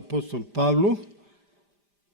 apóstol Pablo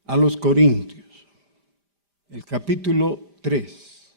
a los Corintios, el capítulo 3.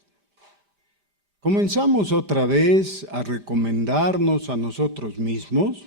¿Comenzamos otra vez a recomendarnos a nosotros mismos?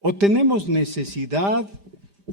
¿O tenemos necesidad,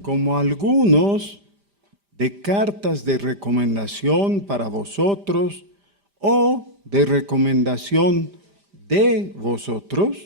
como algunos, de cartas de recomendación para vosotros o de recomendación de vosotros?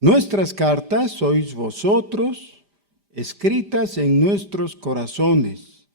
Nuestras cartas sois vosotros, escritas en nuestros corazones,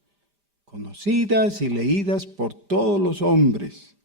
conocidas y leídas por todos los hombres,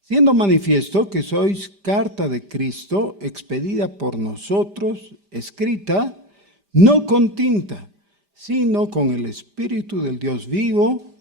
siendo manifiesto que sois carta de Cristo, expedida por nosotros, escrita, no con tinta, sino con el Espíritu del Dios vivo,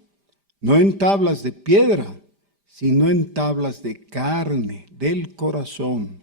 no en tablas de piedra, sino en tablas de carne, del corazón.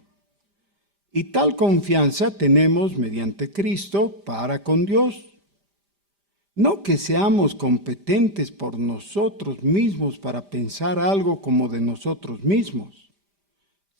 Y tal confianza tenemos mediante Cristo para con Dios. No que seamos competentes por nosotros mismos para pensar algo como de nosotros mismos,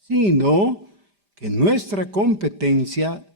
sino que nuestra competencia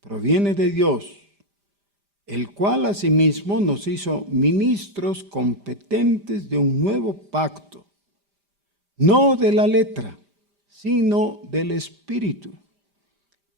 proviene de Dios, el cual asimismo nos hizo ministros competentes de un nuevo pacto, no de la letra, sino del Espíritu.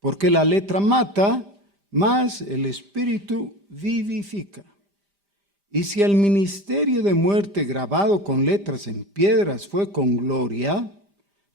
Porque la letra mata, mas el Espíritu vivifica. Y si el ministerio de muerte grabado con letras en piedras fue con gloria,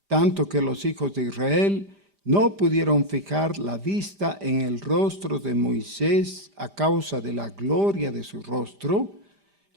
tanto que los hijos de Israel no pudieron fijar la vista en el rostro de Moisés a causa de la gloria de su rostro,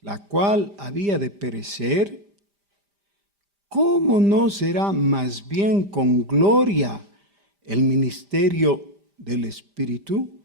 la cual había de perecer, ¿cómo no será más bien con gloria el ministerio del Espíritu?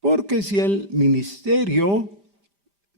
Porque si el ministerio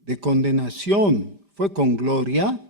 de condenación fue con gloria,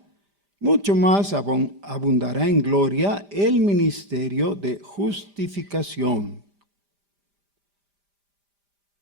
mucho más abundará en gloria el ministerio de justificación.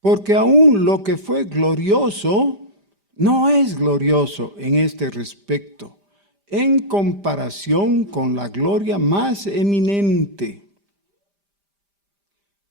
Porque aún lo que fue glorioso no es glorioso en este respecto, en comparación con la gloria más eminente.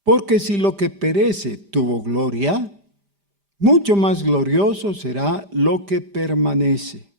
Porque si lo que perece tuvo gloria, mucho más glorioso será lo que permanece.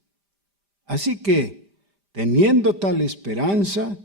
Así que, teniendo tal esperanza,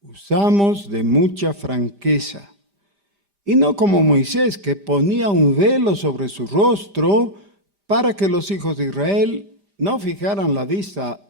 usamos de mucha franqueza, y no como Moisés, que ponía un velo sobre su rostro para que los hijos de Israel no fijaran la vista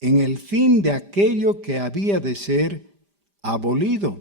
en el fin de aquello que había de ser abolido.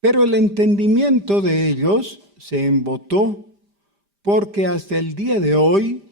Pero el entendimiento de ellos se embotó, porque hasta el día de hoy,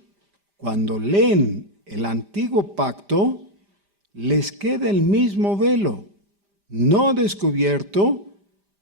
cuando leen el antiguo pacto, les queda el mismo velo, no descubierto,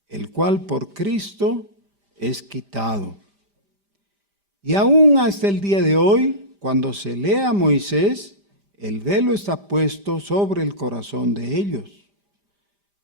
el cual por Cristo es quitado. Y aún hasta el día de hoy, cuando se lee a Moisés, el velo está puesto sobre el corazón de ellos.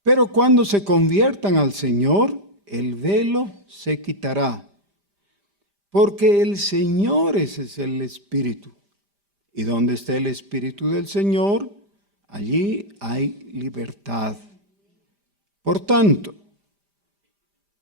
Pero cuando se conviertan al Señor, el velo se quitará, porque el Señor es el Espíritu. Y donde está el Espíritu del Señor, allí hay libertad. Por tanto,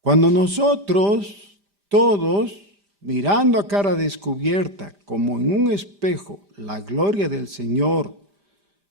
cuando nosotros todos, mirando a cara descubierta, como en un espejo, la gloria del Señor,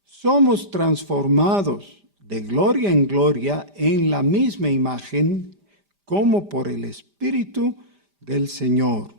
somos transformados de gloria en gloria en la misma imagen, como por el Espíritu del Señor.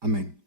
Amén.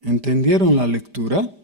¿Entendieron la lectura?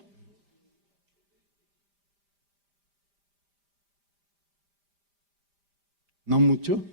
¿No mucho?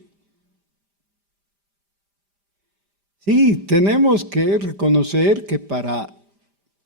Sí, tenemos que reconocer que para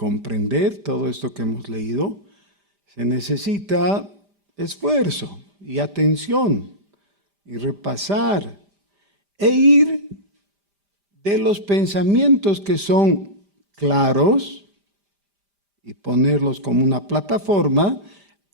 comprender todo esto que hemos leído, se necesita esfuerzo y atención y repasar e ir de los pensamientos que son claros y ponerlos como una plataforma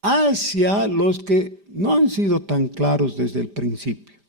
hacia los que no han sido tan claros desde el principio.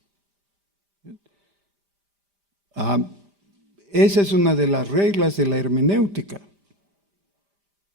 Esa es una de las reglas de la hermenéutica.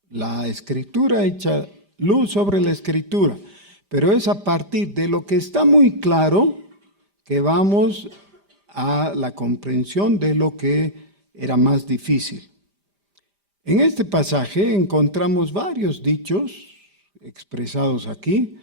La escritura echa luz sobre la escritura, pero es a partir de lo que está muy claro que vamos a la comprensión de lo que era más difícil. En este pasaje encontramos varios dichos expresados aquí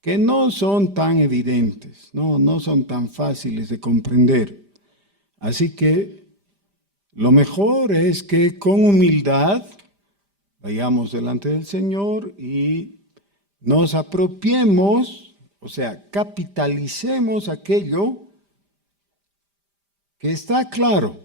que no son tan evidentes, no son tan fáciles de comprender. Así que lo mejor es que con humildad vayamos delante del Señor y nos apropiemos, o sea, capitalicemos aquello que está claro.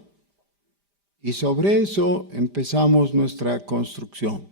Y sobre eso empezamos nuestra construcción.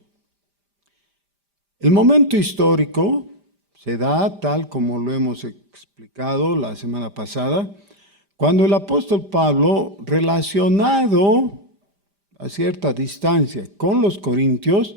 El momento histórico se da, tal como lo hemos explicado la semana pasada, cuando el apóstol Pablo, relacionado a cierta distancia con los corintios,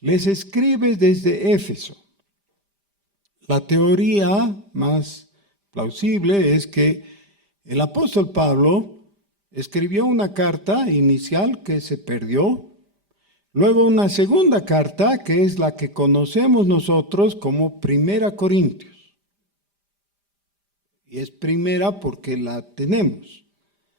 les escribe desde Éfeso. La teoría más plausible es que el apóstol Pablo escribió una carta inicial que se perdió, luego una segunda carta que es la que conocemos nosotros como Primera Corintios. Y es primera porque la tenemos.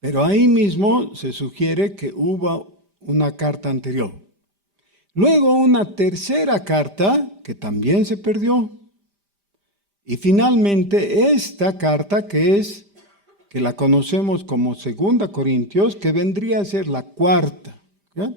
Pero ahí mismo se sugiere que hubo una carta anterior. Luego una tercera carta que también se perdió. Y finalmente esta carta que la conocemos como Segunda Corintios, que vendría a ser la cuarta. ¿Ya?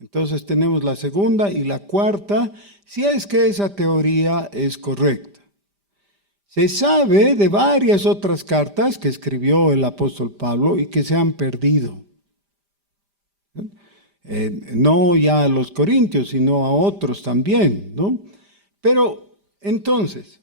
Entonces tenemos la segunda y la cuarta, si es que esa teoría es correcta. Se sabe de varias otras cartas que escribió el apóstol Pablo y que se han perdido. No ya a los corintios, sino a otros también, ¿no? Pero entonces,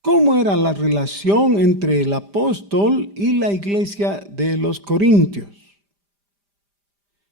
¿cómo era la relación entre el apóstol y la iglesia de los corintios?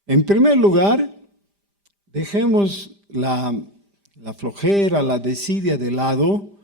En primer lugar, dejemos la flojera, la desidia de lado,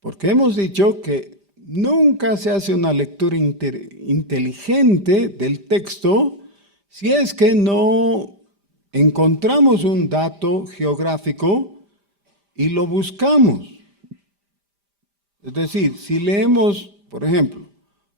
porque hemos dicho que nunca se hace una lectura inteligente del texto si es que no encontramos un dato geográfico y lo buscamos. Es decir, si leemos, por ejemplo,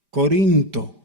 Corinto,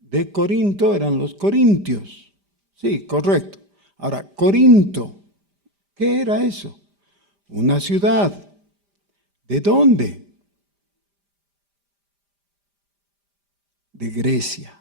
de Corinto eran los corintios. Sí, correcto. Ahora, Corinto, ¿qué era eso? Una ciudad. ¿De dónde? De Grecia.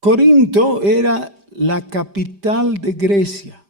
Corinto era la capital de Grecia,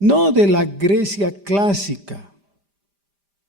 no de la Grecia clásica.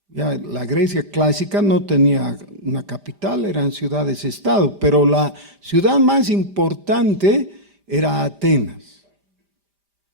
Ya la Grecia clásica no tenía una capital, eran ciudades-estado, pero la ciudad más importante era Atenas.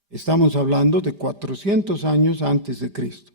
Estamos hablando de 400 años antes de Cristo.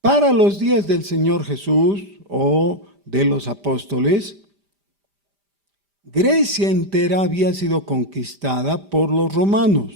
Para los días del Señor Jesús o de los apóstoles, Grecia entera había sido conquistada por los romanos.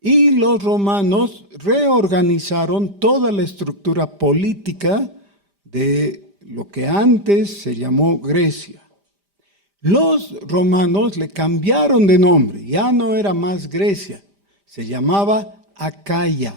Y los romanos reorganizaron toda la estructura política de lo que antes se llamó Grecia. Los romanos le cambiaron de nombre, ya no era más Grecia, se llamaba Acaya.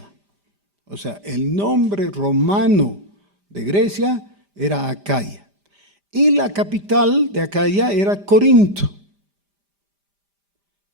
O sea, el nombre romano de Grecia era Acaya. Y la capital de Acaya era Corinto.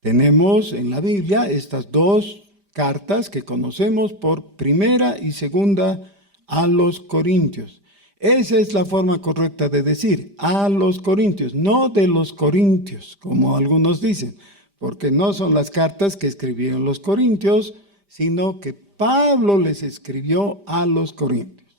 Tenemos en la Biblia estas dos cartas que conocemos por primera y segunda a los corintios. Esa es la forma correcta de decir, a los corintios, no de los corintios, como algunos dicen, porque no son las cartas que escribieron los corintios, sino que Pablo les escribió a los corintios.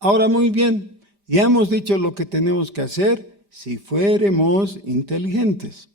Ahora muy bien, ya hemos dicho lo que tenemos que hacer si fuéramos inteligentes.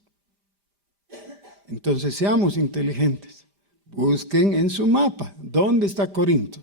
Entonces seamos inteligentes. Busquen en su mapa, ¿dónde está Corinto?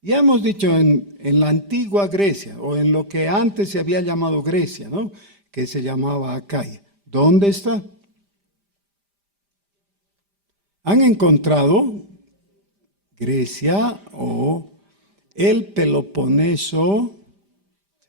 Ya hemos dicho en la antigua Grecia, o en lo que antes se había llamado Grecia, ¿no? Que se llamaba Acaya. ¿Dónde está? Han encontrado Grecia o el Peloponeso,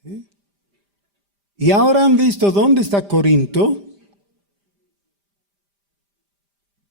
¿sí? Y ahora han visto dónde está Corinto.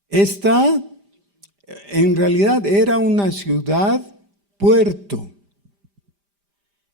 Está en realidad era una ciudad puerto.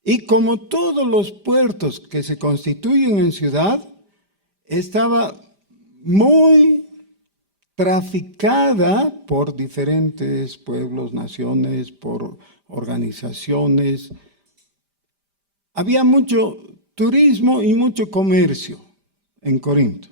Y como todos los puertos que se constituyen en ciudad, estaba muy traficada por diferentes pueblos, naciones, por organizaciones. Había mucho turismo y mucho comercio en Corinto.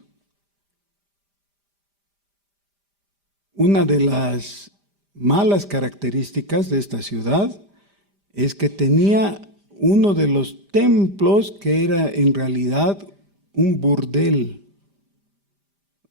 Una de las malas características de esta ciudad es que tenía uno de los templos que era en realidad un burdel.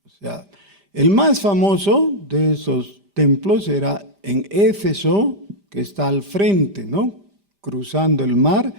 O sea, el más famoso de esos templos era en Éfeso, que está al frente, ¿no? Cruzando el mar,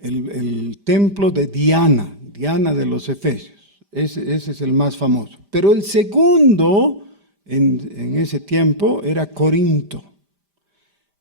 el templo de Diana, Diana de los Efesios. Ese es el más famoso. Pero el segundo en ese tiempo era Corinto.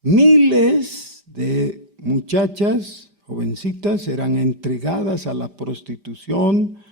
Miles de muchachas, jovencitas, eran entregadas a la prostitución.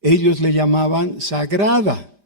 Ellos le llamaban sagrada.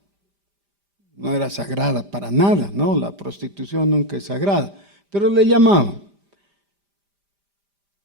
No era sagrada para nada, ¿no? La prostitución nunca es sagrada, pero le llamaban.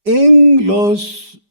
En los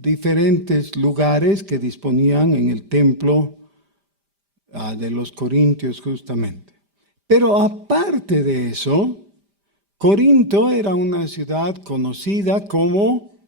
diferentes lugares que disponían en el templo de los corintios justamente. Pero aparte de eso, Corinto era una ciudad conocida como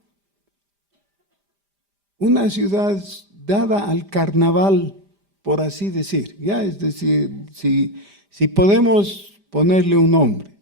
una ciudad dada al carnaval, por así decir. Ya, es decir, si podemos ponerle un nombre.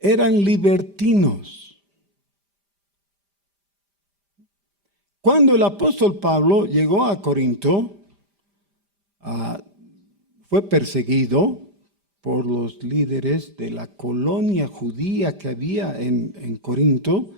Eran libertinos. Cuando el apóstol Pablo llegó a Corinto, fue perseguido por los líderes de la colonia judía que había en Corinto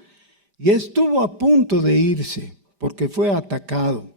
y estuvo a punto de irse porque fue atacado.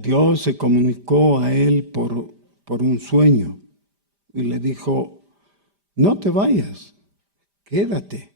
Dios se comunicó a él por un sueño y le dijo: no te vayas, quédate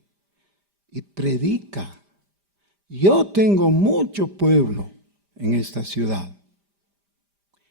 y predica. Yo tengo mucho pueblo en esta ciudad.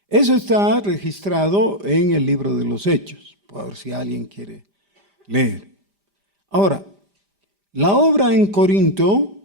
Eso está registrado en el libro de los Hechos, por si alguien quiere leer. Ahora, la obra en Corinto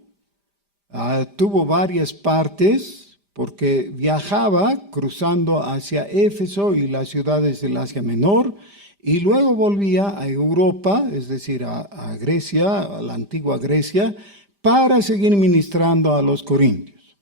tuvo varias partes porque viajaba cruzando hacia Éfeso y las ciudades del Asia Menor y luego volvía a Europa, es decir, a Grecia, a la antigua Grecia, para seguir ministrando a los corintios.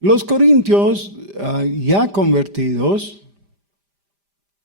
Los corintios ya convertidos,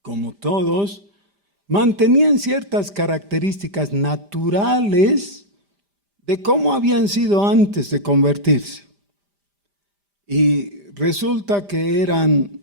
como todos, mantenían ciertas características naturales de cómo habían sido antes de convertirse. Y resulta que eran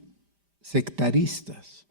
sectaristas.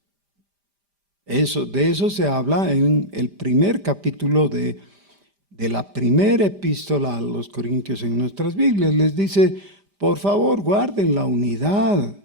De eso se habla en el primer capítulo de la primera epístola a los Corintios en nuestras Biblias. Les dice: por favor, guarden la unidad.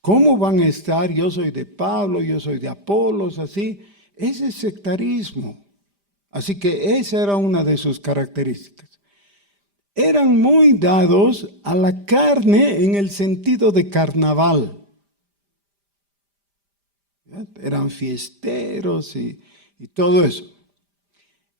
¿Cómo van a estar? Yo soy de Pablo, yo soy de Apolos, así. Ese es sectarismo. Así que esa era una de sus características. Eran muy dados a la carne en el sentido de carnaval. Eran fiesteros y todo eso.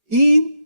Y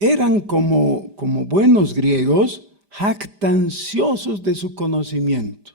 eran como buenos griegos, jactanciosos de su conocimiento.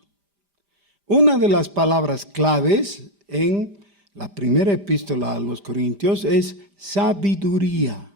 Una de las palabras claves en la primera epístola a los Corintios es sabiduría.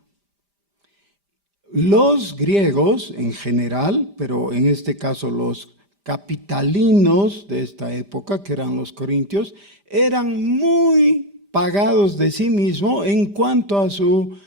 Los griegos en general, pero en este caso los capitalinos de esta época, que eran los corintios, eran muy pagados de sí mismos en cuanto a su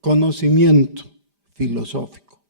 conocimiento filosófico.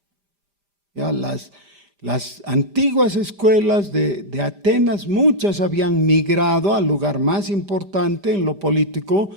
Ya las antiguas escuelas de Atenas, muchas habían migrado al lugar más importante en lo político,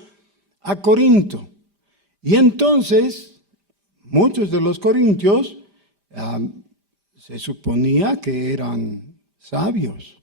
a Corinto. Y entonces muchos de los corintios se suponía que eran sabios.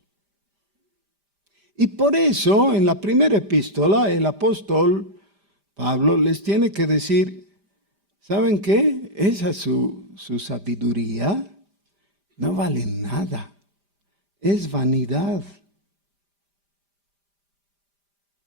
Y por eso en la primera epístola el apóstol Pablo les tiene que decir: ¿Saben qué? Esa su sabiduría no vale nada. Es vanidad.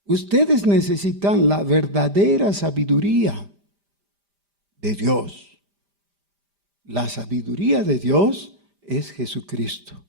Ustedes necesitan la verdadera sabiduría de Dios. La sabiduría de Dios es Jesucristo.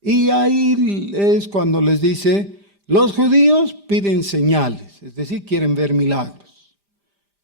Y ahí es cuando les dice, los judíos piden señales, es decir, quieren ver milagros.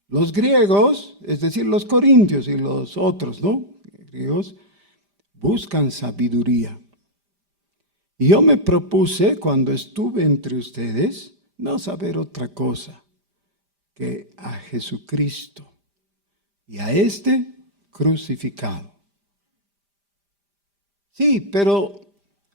Los griegos, es decir, los corintios y los otros, ¿no? Griegos, buscan sabiduría. Y yo me propuse, cuando estuve entre ustedes, no saber otra cosa que a Jesucristo y a este crucificado. Sí, pero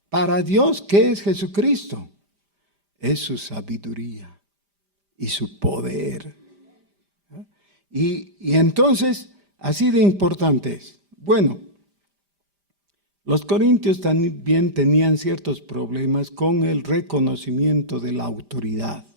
para Dios, ¿qué es Jesucristo? Es su sabiduría y su poder. Y entonces, así de importante es. Bueno, los corintios también tenían ciertos problemas con el reconocimiento de la autoridad.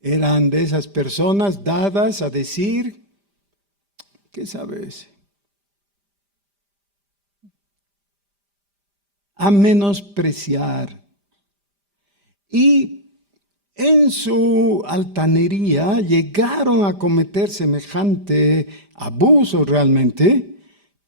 Eran de esas personas dadas a decir, ¿qué sabe ese? A menospreciar. Y en su altanería llegaron a cometer semejante abuso realmente,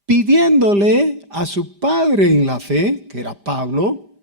pidiéndole a su padre en la fe, que era Pablo,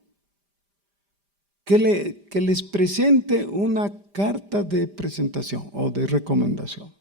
que les presente una carta de presentación o de recomendación.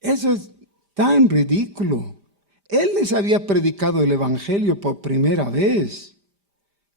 Eso es tan ridículo. Él les había predicado el Evangelio por primera vez.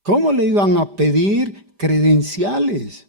¿Cómo le iban a pedir credenciales?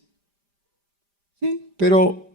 Sí, pero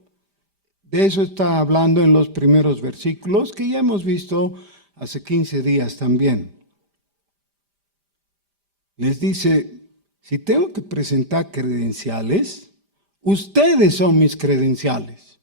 de eso está hablando en los primeros versículos que ya hemos visto hace 15 días también. Les dice, si tengo que presentar credenciales, ustedes son mis credenciales,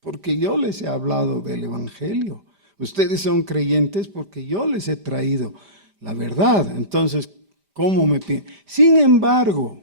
porque yo les he hablado del Evangelio. Ustedes son creyentes porque yo les he traído la verdad. Entonces, ¿cómo me piden? Sin embargo,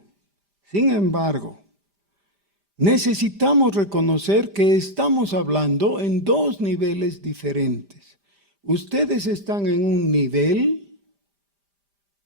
necesitamos reconocer que estamos hablando en dos niveles diferentes. Ustedes están en un nivel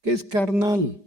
que es carnal,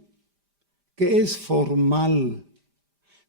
que es formal.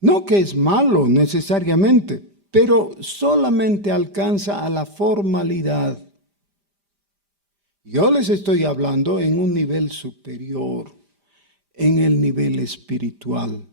No que es malo necesariamente, pero solamente alcanza a la formalidad. Yo les estoy hablando en un nivel superior, en el nivel espiritual.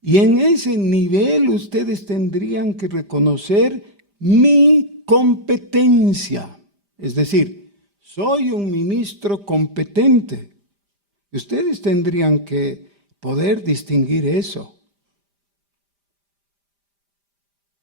Y en ese nivel ustedes tendrían que reconocer mi competencia. Es decir, soy un ministro competente. Ustedes tendrían que poder distinguir eso.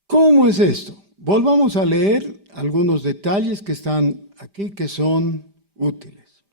¿Cómo es esto? Volvamos a leer algunos detalles que están aquí que son útiles.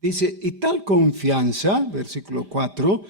Dice, y tal confianza, versículo 4,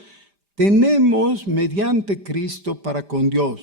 tenemos mediante Cristo para con Dios.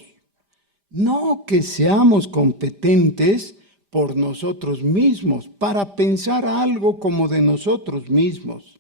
No que seamos competentes por nosotros mismos, para pensar algo como de nosotros mismos,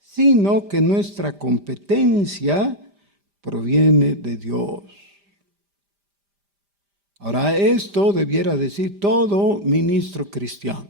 sino que nuestra competencia proviene de Dios. Ahora, esto debiera decir todo ministro cristiano.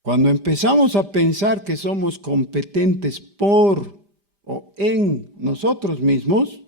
Cuando empezamos a pensar que somos competentes por o en nosotros mismos,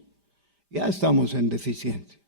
ya estamos en deficiencia.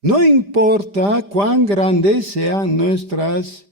No importa cuán grandes sean nuestras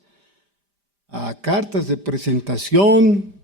cartas de presentación,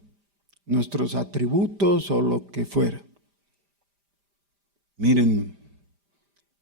nuestros atributos o lo que fuera. Miren,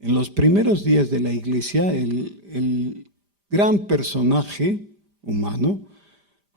en los primeros días de la iglesia, el gran personaje humano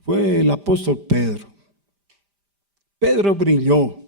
fue el apóstol Pedro. Pedro brilló.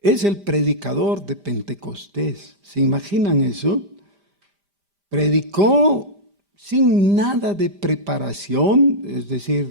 Es el predicador de Pentecostés. ¿Se imaginan eso? Predicó sin nada de preparación, es decir,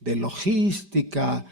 de logística,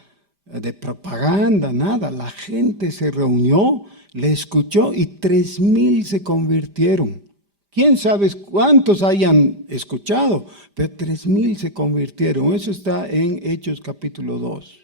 de propaganda, nada. La gente se reunió, le escuchó y 3,000 se convirtieron. ¿Quién sabe cuántos hayan escuchado? Pero 3,000 se convirtieron. Eso está en Hechos capítulo 2.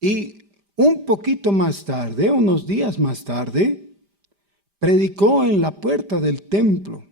Y un poquito más tarde, unos días más tarde, predicó en la puerta del templo,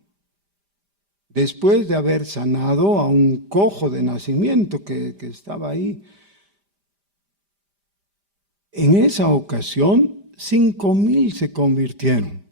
después de haber sanado a un cojo de nacimiento que estaba ahí. En esa ocasión, 5,000 se convirtieron.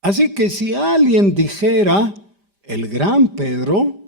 Así que si alguien dijera, el gran Pedro,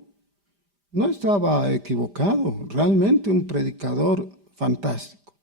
no estaba equivocado, realmente un predicador fantástico.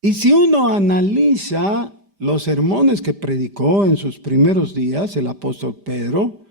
Y si uno analiza los sermones que predicó en sus primeros días, el apóstol Pedro,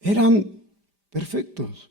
eran perfectos,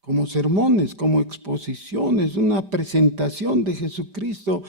como sermones, como exposiciones, una presentación de Jesucristo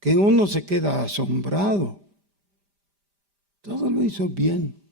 que uno se queda asombrado. Todo lo hizo bien.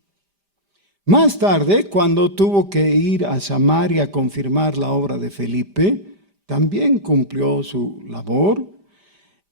Más tarde, cuando tuvo que ir a Samaria a confirmar la obra de Felipe, también cumplió su labor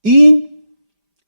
y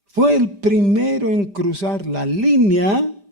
fue el primero en cruzar la línea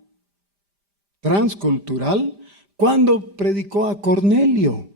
transcultural cuando predicó a Cornelio.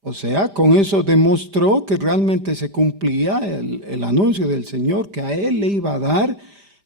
O sea, con eso demostró que realmente se cumplía el anuncio del Señor, que a él le iba a dar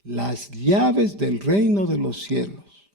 las llaves del reino de los cielos.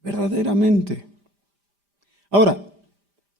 Verdaderamente. Ahora,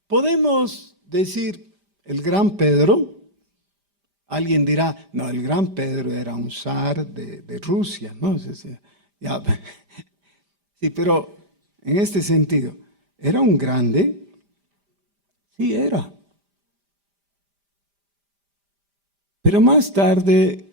podemos decir el gran Pedro. Alguien dirá, no, el gran Pedro era un zar de Rusia, ¿no? Ya, sí, pero en este sentido, ¿era un grande? Sí, era. Pero más tarde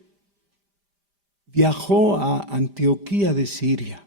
viajó a Antioquía de Siria,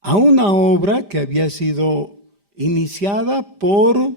a una obra que había sido iniciada por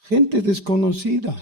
gente desconocida,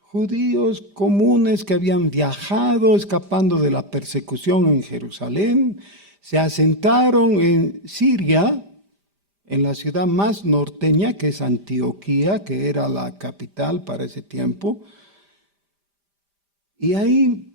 judíos comunes que habían viajado escapando de la persecución en Jerusalén, se asentaron en Siria, en la ciudad más norteña, que es Antioquía, que era la capital para ese tiempo, y ahí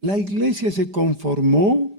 la iglesia se conformó.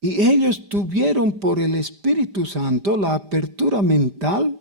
Y ellos tuvieron por el Espíritu Santo la apertura mental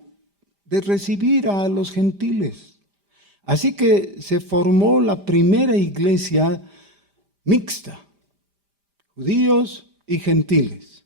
de recibir a los gentiles. Así que se formó la primera iglesia mixta, judíos y gentiles.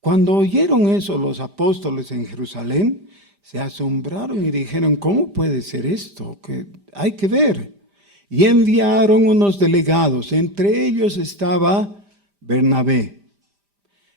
Cuando oyeron eso los apóstoles en Jerusalén, se asombraron y dijeron, ¿cómo puede ser esto? Que hay que ver. Y enviaron unos delegados, entre ellos estaba Bernabé.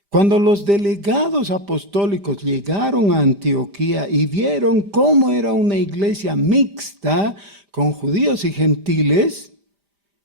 Cuando los delegados apostólicos llegaron a Antioquía y vieron cómo era una iglesia mixta con judíos y gentiles,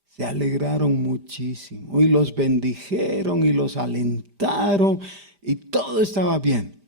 se alegraron muchísimo y los bendijeron y los alentaron y todo estaba bien.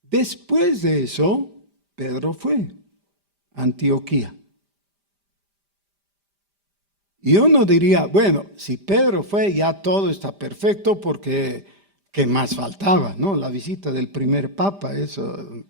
Después de eso, Pedro fue a Antioquía. Y uno diría, bueno, si Pedro fue, ya todo está perfecto porque ¿qué más faltaba? ¿No? La visita del primer papa, eso.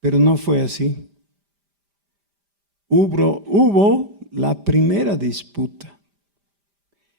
Pero no fue así. Hubo la primera disputa.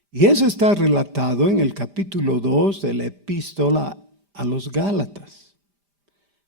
Y eso está relatado en el capítulo 2 de la epístola a los Gálatas.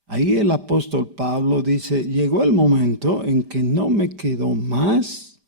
Ahí el apóstol Pablo dice, llegó el momento en que no me quedó más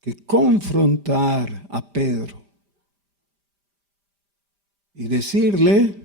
que confrontar a Pedro y decirle,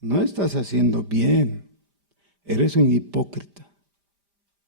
no estás haciendo bien, eres un hipócrita.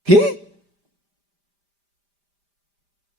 ¿Qué?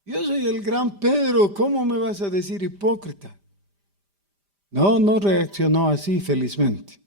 Yo soy el gran Pedro, ¿cómo me vas a decir hipócrita? No reaccionó así, felizmente.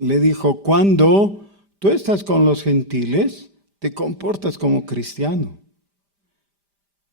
Le dijo, cuando tú estás con los gentiles, te comportas como cristiano.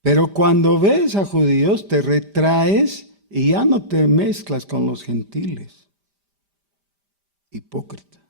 Pero cuando ves a judíos, te retraes y ya no te mezclas con los gentiles. Hipócrita.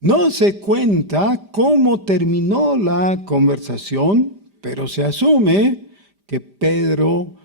No se cuenta cómo terminó la conversación, pero se asume que Pedro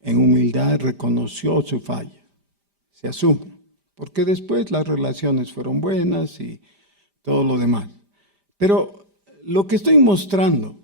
en humildad reconoció su falla. Se asume, porque después las relaciones fueron buenas y todo lo demás. Pero lo que estoy mostrando,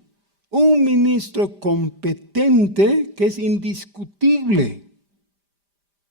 un ministro competente que es indiscutible,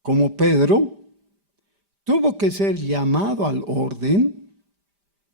como Pedro, tuvo que ser llamado al orden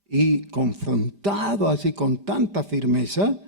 y confrontado así con tanta firmeza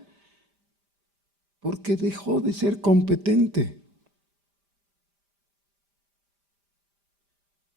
porque dejó de ser competente.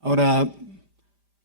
Ahora,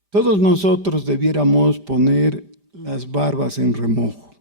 todos nosotros debiéramos poner las barbas en remojo,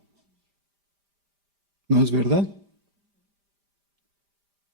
¿no es verdad?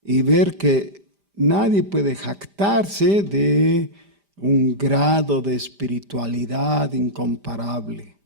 Y ver que nadie puede jactarse de un grado de espiritualidad incomparable.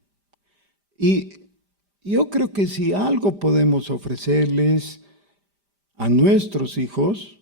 Y yo creo que si algo podemos ofrecerles a nuestros hijos,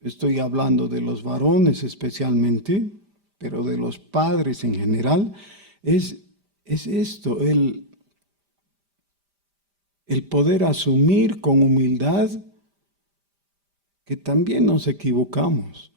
estoy hablando de los varones especialmente, pero de los padres en general, es esto, el poder asumir con humildad que también nos equivocamos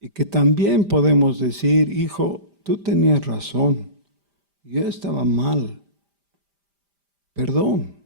y que también podemos decir, hijo, tú tenías razón, yo estaba mal, perdón,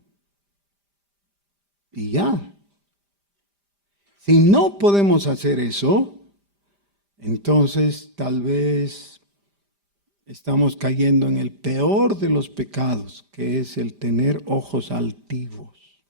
y ya. Si no podemos hacer eso, entonces tal vez estamos cayendo en el peor de los pecados, que es el tener ojos altivos.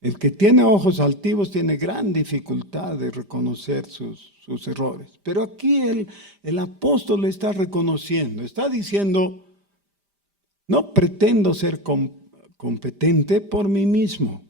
El que tiene ojos altivos tiene gran dificultad de reconocer sus errores. Pero aquí el apóstol le está reconociendo, está diciendo, no pretendo ser competente por mí mismo,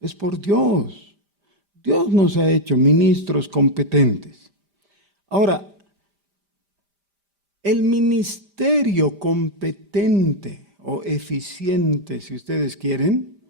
es por Dios. Dios nos ha hecho ministros competentes. Ahora, el ministerio competente o eficiente, si ustedes quieren,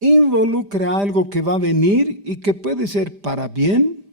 involucra algo que va a venir y que puede ser para bien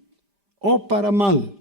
o para mal.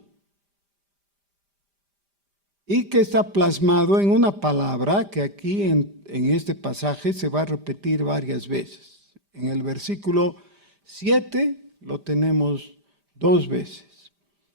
Y que está plasmado en una palabra que aquí en este pasaje se va a repetir varias veces. En el versículo 7 lo tenemos 2 veces.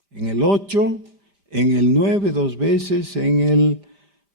En el 8, en el 9 2 veces, en el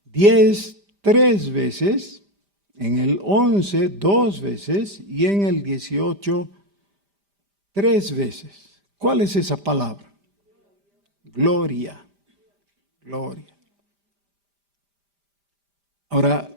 10 3 veces, en el 11 2 veces y en el 18 3 veces. ¿Cuál es esa palabra? Gloria. Gloria. Ahora,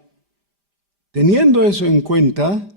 teniendo eso en cuenta,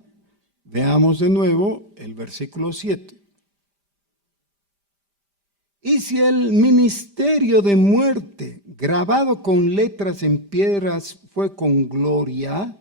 veamos de nuevo el versículo 7. Y si el ministerio de muerte, grabado con letras en piedras, fue con gloria,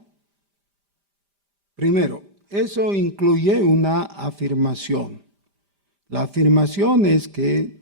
primero, eso incluye una afirmación. La afirmación es que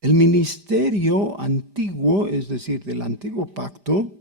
el ministerio antiguo, es decir, del antiguo pacto,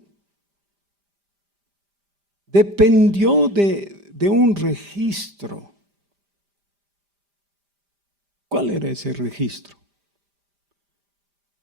dependió de un registro. ¿Cuál era ese registro?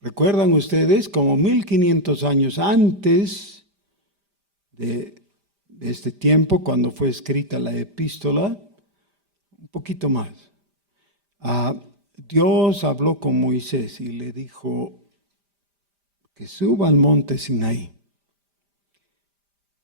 ¿Recuerdan ustedes? Como 1500 años antes de este tiempo, cuando fue escrita la epístola, un poquito más, Dios habló con Moisés y le dijo que suba al monte Sinaí.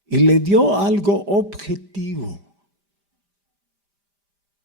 Y le dio algo objetivo.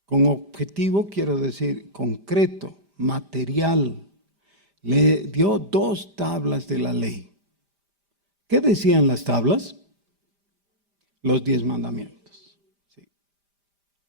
Con objetivo quiero decir concreto, material. Le dio 2 tablas de la ley. ¿Qué decían las tablas? Los 10 mandamientos. ¿Sí?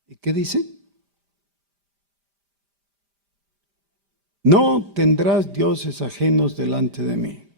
¿Y qué dice? No tendrás dioses ajenos delante de mí.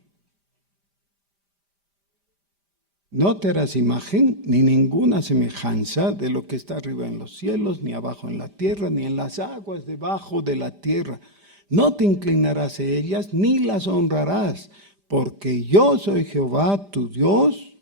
No te harás imagen ni ninguna semejanza de lo que está arriba en los cielos, ni abajo en la tierra, ni en las aguas debajo de la tierra. No te inclinarás a ellas, ni las honrarás, porque yo soy Jehová tu Dios,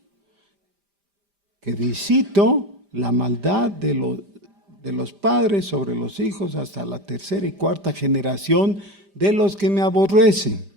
que visito la maldad de los padres sobre los hijos hasta la 3ª y 4ª generación de los que me aborrecen.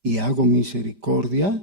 Y hago misericordia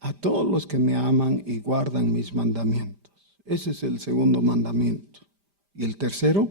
a todos los que me aman y guardan mis mandamientos. Ese es el segundo mandamiento. ¿Y el tercero?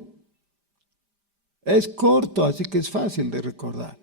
Es corto, así que es fácil de recordar.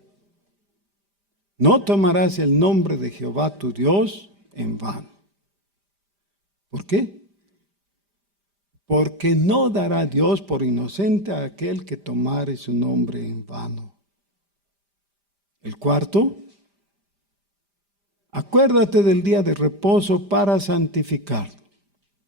No tomarás el nombre de Jehová tu Dios en vano. ¿Por qué? Porque no dará Dios por inocente a aquel que tomare su nombre en vano. El cuarto, acuérdate del día de reposo para santificarlo.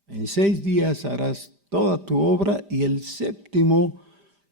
En 6 días harás toda tu obra y el séptimo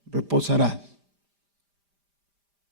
reposarás.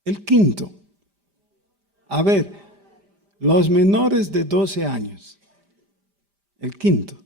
El quinto, a ver, los menores de 12 años. El quinto.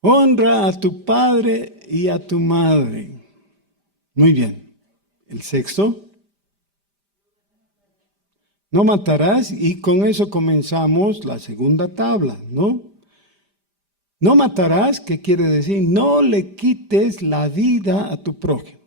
Honra a tu padre y a tu madre. Muy bien. El sexto. No matarás, y con eso comenzamos la segunda tabla, ¿no? No matarás, ¿qué quiere decir? No le quites la vida a tu prójimo.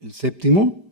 El séptimo.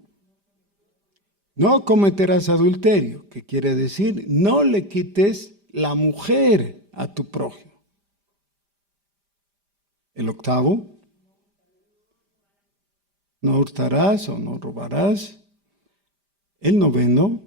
No cometerás adulterio, ¿qué quiere decir? No le quites la mujer a tu prójimo. El octavo. No hurtarás o no robarás. El noveno.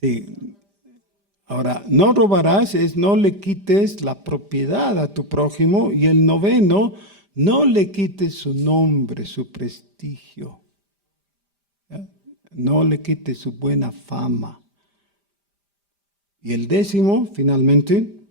Sí. Ahora, no robarás es no le quites la propiedad a tu prójimo. Y el noveno, no le quites su nombre, su prestigio. ¿Ya? No le quites su buena fama. Y el décimo, finalmente,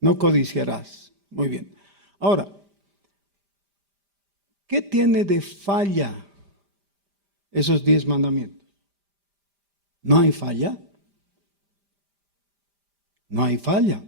no codiciarás. Muy bien. Ahora, ¿qué tiene de falla esos 10 mandamientos? ¿No hay falla? No hay falla.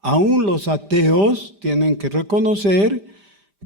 Aún los ateos tienen que reconocer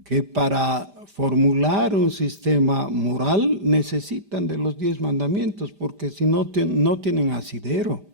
que para formular un sistema moral necesitan de los 10 mandamientos, porque si no, no tienen asidero.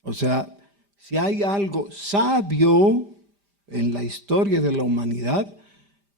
O sea, si hay algo sabio en la historia de la humanidad,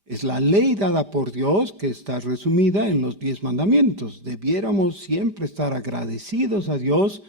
es la ley dada por Dios que está resumida en los 10 mandamientos. Debiéramos siempre estar agradecidos a Dios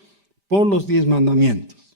por los 10 mandamientos.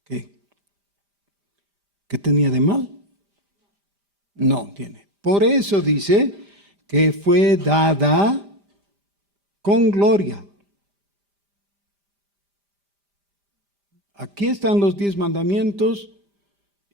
¿Okay? ¿Qué tenía de mal? No tiene. Por eso dice que fue dada con gloria. Aquí están los 10 mandamientos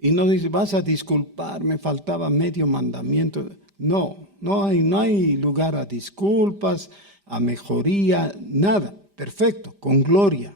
y no dice, vas a disculpar, me faltaba medio mandamiento. No hay lugar a disculpas, a mejoría, nada. Perfecto, con gloria.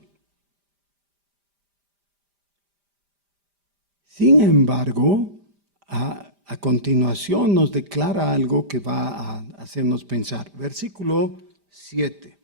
Sin embargo, a continuación nos declara algo que va a hacernos pensar. Versículo 7.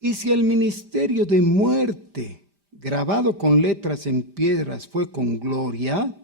Y si el ministerio de muerte grabado con letras en piedras fue con gloria,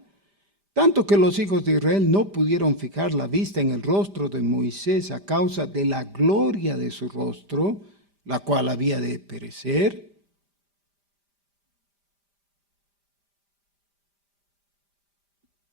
tanto que los hijos de Israel no pudieron fijar la vista en el rostro de Moisés a causa de la gloria de su rostro, la cual había de perecer.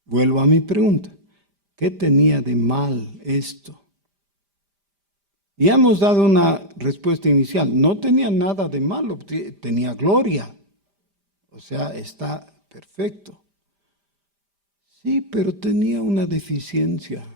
Vuelvo a mi pregunta. ¿Qué tenía de mal esto? Y hemos dado una respuesta inicial. No tenía nada de malo, tenía gloria. O sea, está perfecto. Sí, pero tenía una deficiencia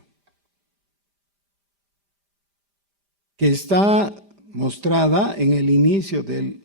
que está mostrada en el inicio del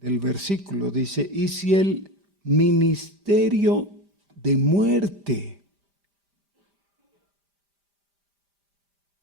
versículo. Dice, y si el ministerio de muerte.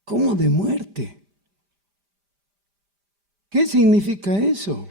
¿Cómo de muerte? ¿Qué significa eso?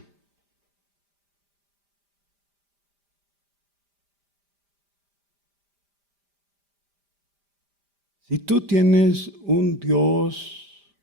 Si tú tienes un Dios,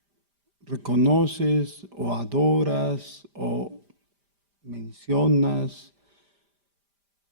reconoces o adoras o mencionas,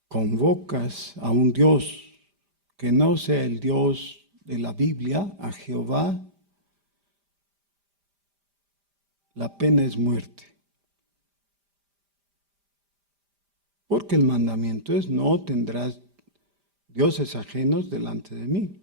convocas a un Dios que no sea el Dios de la Biblia, a Jehová, la pena es muerte. Porque el mandamiento es, no tendrás dioses ajenos delante de mí.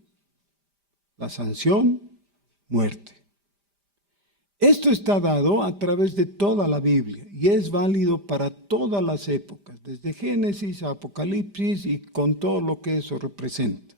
La sanción, muerte. Esto está dado a través de toda la Biblia y es válido para todas las épocas, desde Génesis a Apocalipsis y con todo lo que eso representa.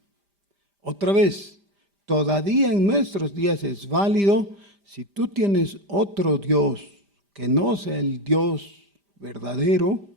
Otra vez, todavía en nuestros días es válido si tú tienes otro Dios que no sea el Dios verdadero,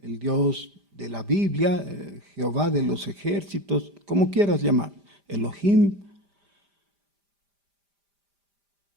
el Dios de la Biblia, Jehová de los ejércitos, como quieras llamar, Elohim,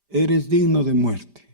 eres digno de muerte.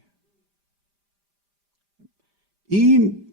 Y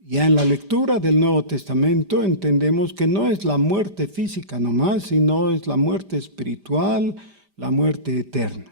ya en la lectura del Nuevo Testamento entendemos que no es la muerte física nomás, sino es la muerte espiritual, la muerte eterna.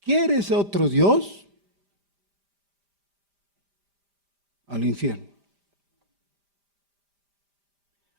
¿Quieres otro Dios? Al infierno.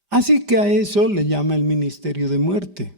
Así que a eso le llama el ministerio de muerte.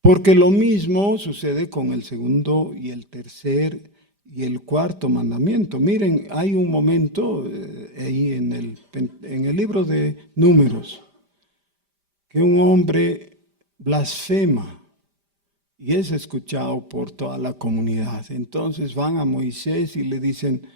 Porque lo mismo sucede con el segundo y el tercer y el cuarto mandamiento. Miren, hay un momento ahí en el libro de Números que un hombre blasfema y es escuchado por toda la comunidad. Entonces van a Moisés y le dicen,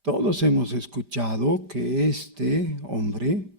todos hemos escuchado que este hombre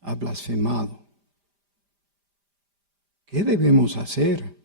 ha blasfemado. ¿Qué debemos hacer?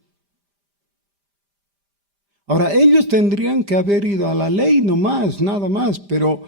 Ahora, ellos tendrían que haber ido a la ley nomás, nada más, pero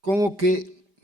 como que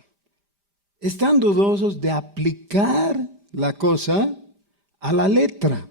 están dudosos de aplicar la cosa a la letra.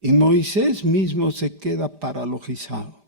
Y Moisés mismo se queda paralogizado.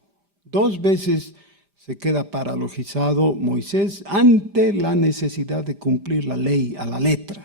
2 veces se queda paralogizado Moisés ante la necesidad de cumplir la ley a la letra.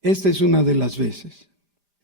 Esta es una de las veces.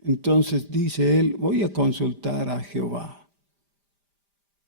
Entonces dice él, voy a consultar a Jehová.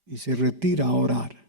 Y se retira a orar.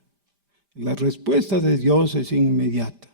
La respuesta de Dios es inmediata.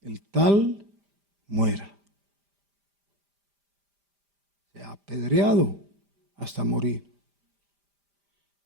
El tal muera. Se ha apedreado hasta morir.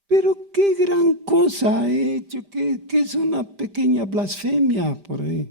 Pero qué gran cosa ha hecho, que es una pequeña blasfemia por ahí.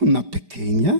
¿Una pequeña?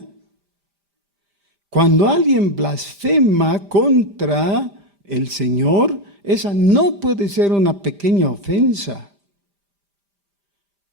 Cuando alguien blasfema contra el Señor, esa no puede ser una pequeña ofensa.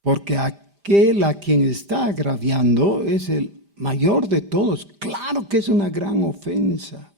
Porque aquel a quien está agraviando es el mayor de todos. Claro que es una gran ofensa.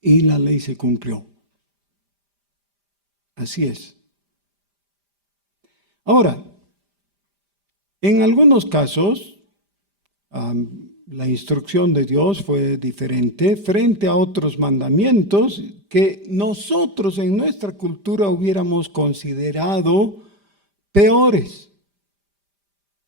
Y la ley se cumplió. Así es. Ahora, en algunos casos, la instrucción de Dios fue diferente frente a otros mandamientos que nosotros en nuestra cultura hubiéramos considerado peores.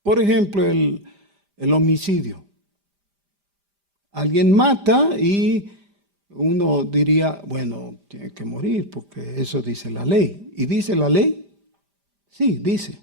Por ejemplo, el homicidio. Alguien mata y uno diría, bueno, tiene que morir porque eso dice la ley. ¿Y dice la ley? Sí, dice.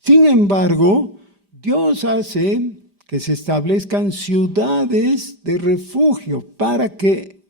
Sin embargo, Dios hace que se establezcan ciudades de refugio para que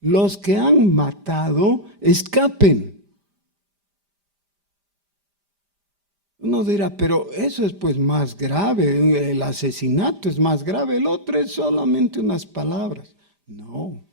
los que han matado escapen. Uno dirá, pero eso es pues más grave, el asesinato es más grave, el otro es solamente unas palabras. No.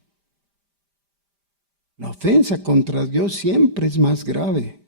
La ofensa contra Dios siempre es más grave.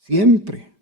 Siempre.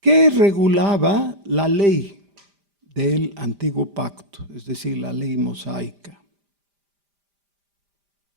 ¿Qué regulaba la ley del antiguo pacto? Es decir, la ley mosaica.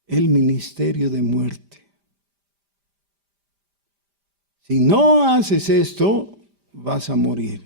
El ministerio de muerte. Si no haces esto, vas a morir.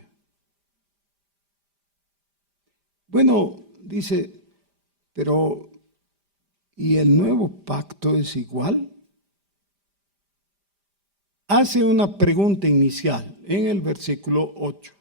Bueno, dice, pero ¿y el nuevo pacto es igual? Hace una pregunta inicial en el versículo 8.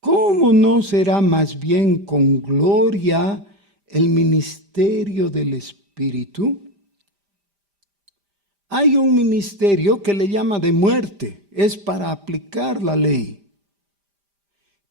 ¿Cómo no será más bien con gloria el ministerio del Espíritu? Hay un ministerio que le llama de muerte, es para aplicar la ley.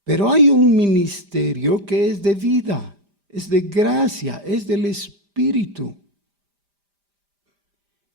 Pero hay un ministerio que es de vida, es de gracia, es del Espíritu.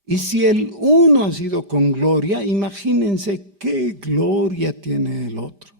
Y si el uno ha sido con gloria, imagínense qué gloria tiene el otro.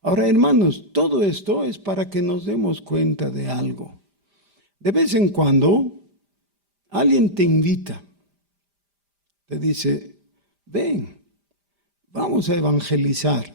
Ahora, hermanos, todo esto es para que nos demos cuenta de algo. De vez en cuando, alguien te invita, te dice, ven, vamos a evangelizar.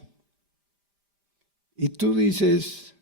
Y tú dices,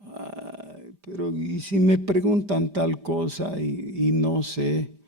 ay, pero ¿y si me preguntan tal cosa y no sé?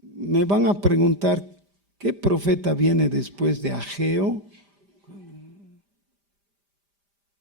Me van a preguntar, ¿qué profeta viene después de Ageo?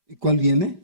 ¿Y cuál viene?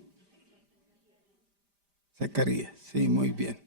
Zacarías, sí, muy bien.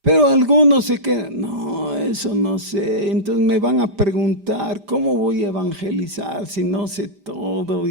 Pero algunos se quedan, no, eso no sé. Entonces me van a preguntar, ¿cómo voy a evangelizar si no sé todo?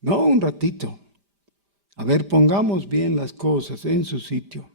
No, un ratito. A ver, pongamos bien las cosas en su sitio.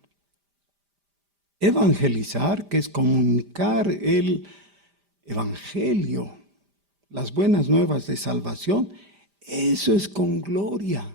Evangelizar, que es comunicar el evangelio, las buenas nuevas de salvación, eso es con gloria.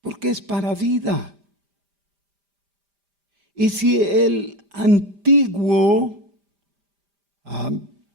Porque es para vida. Y si el antiguo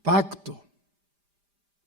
pacto,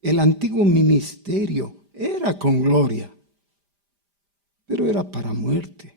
el antiguo ministerio era con gloria, pero era para muerte.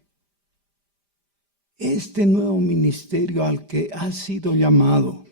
Este nuevo ministerio al que ha sido llamado,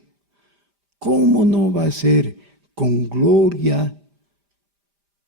¿cómo no va a ser con gloria,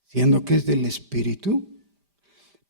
siendo que es del Espíritu?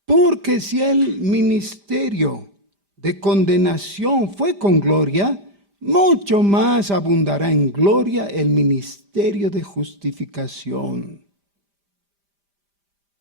Porque si el ministerio de condenación fue con gloria, mucho más abundará en gloria el ministerio de justificación.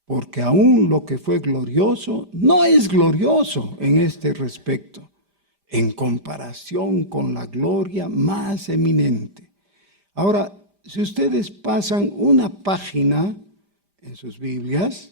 Porque aún lo que fue glorioso no es glorioso en este respecto, en comparación con la gloria más eminente. Ahora, si ustedes pasan una página en sus Biblias,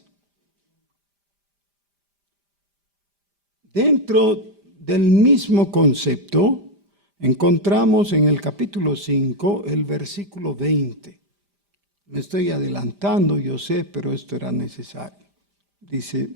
dentro del mismo concepto, encontramos en el capítulo 5 el versículo 20. Me estoy adelantando, yo sé, pero esto era necesario. Dice,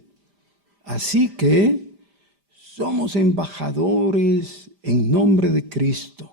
así que somos embajadores en nombre de Cristo,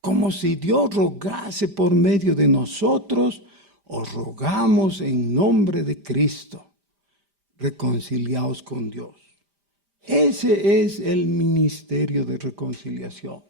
como si Dios rogase por medio de nosotros, os rogamos en nombre de Cristo, reconciliaos con Dios. Ese es el ministerio de reconciliación.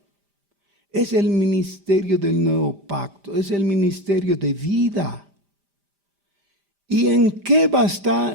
Es el ministerio del nuevo pacto. Es el ministerio de vida. ¿Y en qué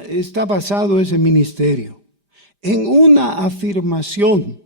está basado ese ministerio? En una afirmación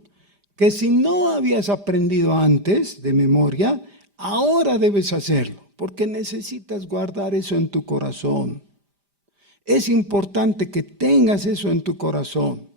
que si no habías aprendido antes de memoria, ahora debes hacerlo, porque necesitas guardar eso en tu corazón. Es importante que tengas eso en tu corazón.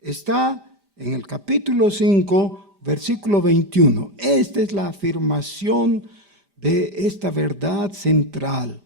Está en el capítulo 5, versículo 21. Esta es la afirmación de esta verdad central.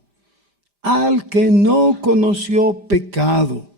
Al que no conoció pecado.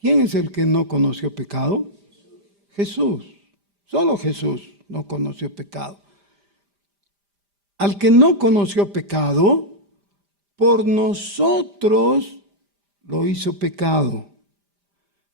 ¿Quién es el que no conoció pecado? Jesús. Solo Jesús no conoció pecado. Al que no conoció pecado, por nosotros lo hizo pecado,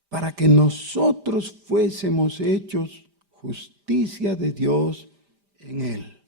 para que nosotros fuésemos hechos justicia de Dios en él.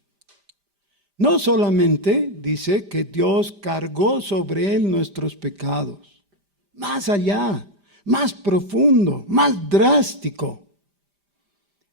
No solamente dice que Dios cargó sobre él nuestros pecados, más allá, más profundo, más drástico.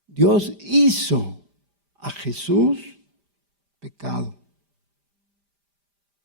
Dios hizo a Jesús pecado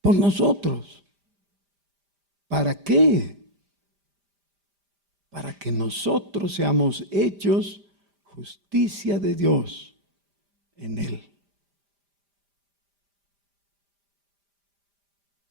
por nosotros. ¿Para qué? Para que nosotros seamos hechos justicia de Dios en él.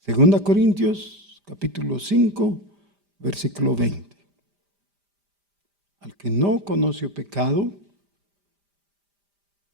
2 Corintios capítulo 5, versículo 20. Al que no conoció pecado,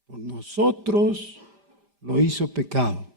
por nosotros lo hizo pecado,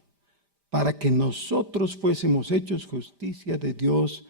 para que nosotros fuésemos hechos justicia de Dios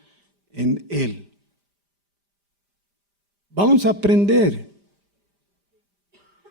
en él. Vamos a aprender.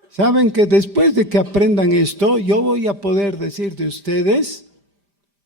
Saben que después de que aprendan esto, yo voy a poder decir de ustedes,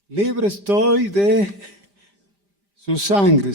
libre estoy de su sangre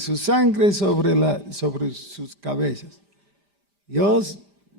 sobre sus cabezas. Yo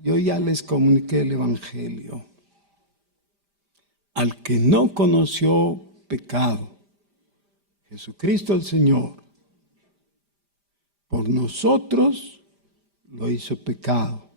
yo ya les comuniqué el Evangelio. Al que no conoció pecado, Jesucristo el Señor, por nosotros lo hizo pecado,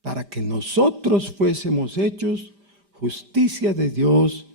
para que nosotros fuésemos hechos justicia de Dios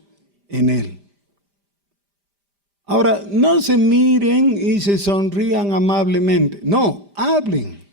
en él. Ahora, no se miren y se sonrían amablemente. No, hablen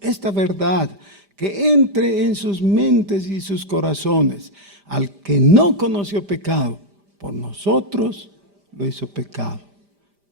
esta verdad, que entre en sus mentes y sus corazones. Al que no conoció pecado, por nosotros lo hizo pecado,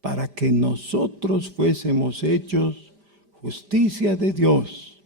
para que nosotros fuésemos hechos justicia de Dios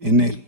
en él.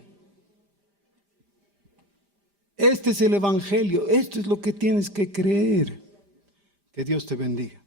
Este es el Evangelio, esto es lo que tienes que creer. Que Dios te bendiga.